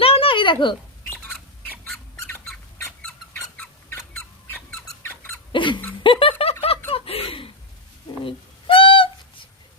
না না, এই দেখো।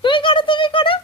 তুমি করো, তুমি করো।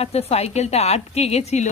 আচ্ছা, সাইকেলটা আটকে গেছিল।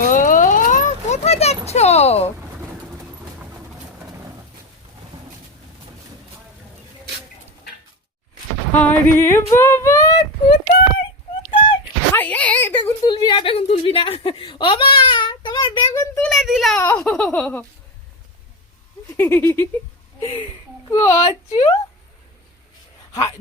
ও, কোথায় যাচ্ছ? আরে বাবা, কোথায় কোথায়? এই বেগুন তুলবি না, বেগুন তুলবি না। ও মা, তোমার বেগুন তুলে দিল। কচু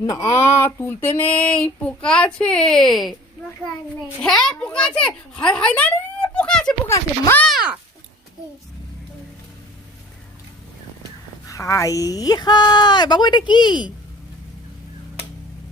না, তুলতে নেই, পোকা আছে। হ্যাঁ, পোকা আছে। হায় হায়, না পোকা আছে, পোকা আছে মা। হাই হাই বাবু, এটা কি?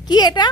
কি এটা?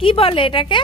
কি বলে এটাকে?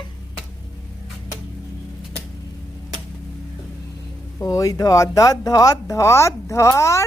ওই ধর ধর ধর ধর ধর।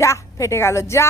যা, ফেটে গেল, যা।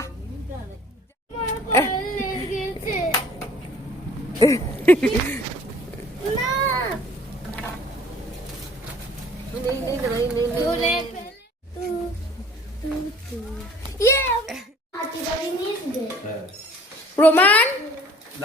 প্রমাণ,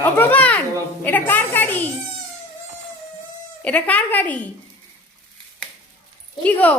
ও প্রমাণ, এটা কার গাড়ি? এটা কার গাড়ি? কি গো?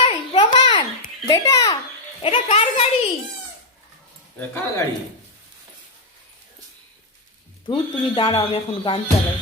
এই প্রমাণ বেটা, এটা কার গাড়ি? কার গাড়ি? ধুর, তুমি দাঁড়াও, আমি এখন গান চালাই।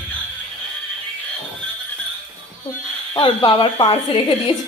আর বাবার পার্স রেখে দিয়েছে।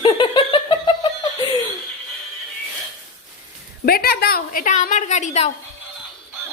বেটা দাও, এটা আমার গাড়ি দাও।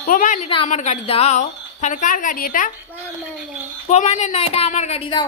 প্রমাণ, এটা আমার গাড়ি দাও। তাহলে কার গাড়ি এটা? প্রমাণের না, এটা আমার গাড়ি দাও।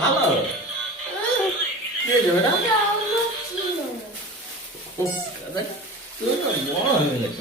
ভালো। কে দেবে না? তুই তো বড় হয়ে গেছ।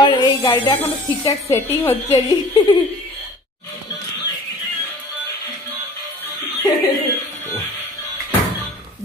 আর এই গাড়িটা এখনো ঠিকঠাক সেটিং হচ্ছে নি।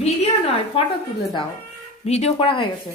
ভিডিও নয়, ফটো তুলে দাও। ভিডিও করা হয়ে গেছে।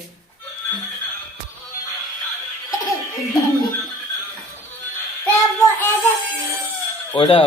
ওটা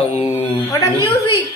ওটা মিউজিক।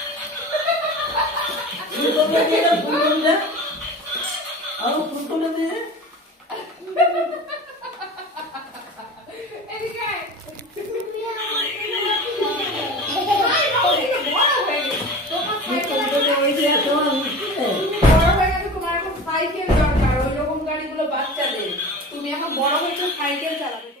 সাইকেল দরকার, ওই রকম গাড়িগুলো বাচ্চাদের। তুমি এখন বড় হয়েছো, সাইকেল চালাবে।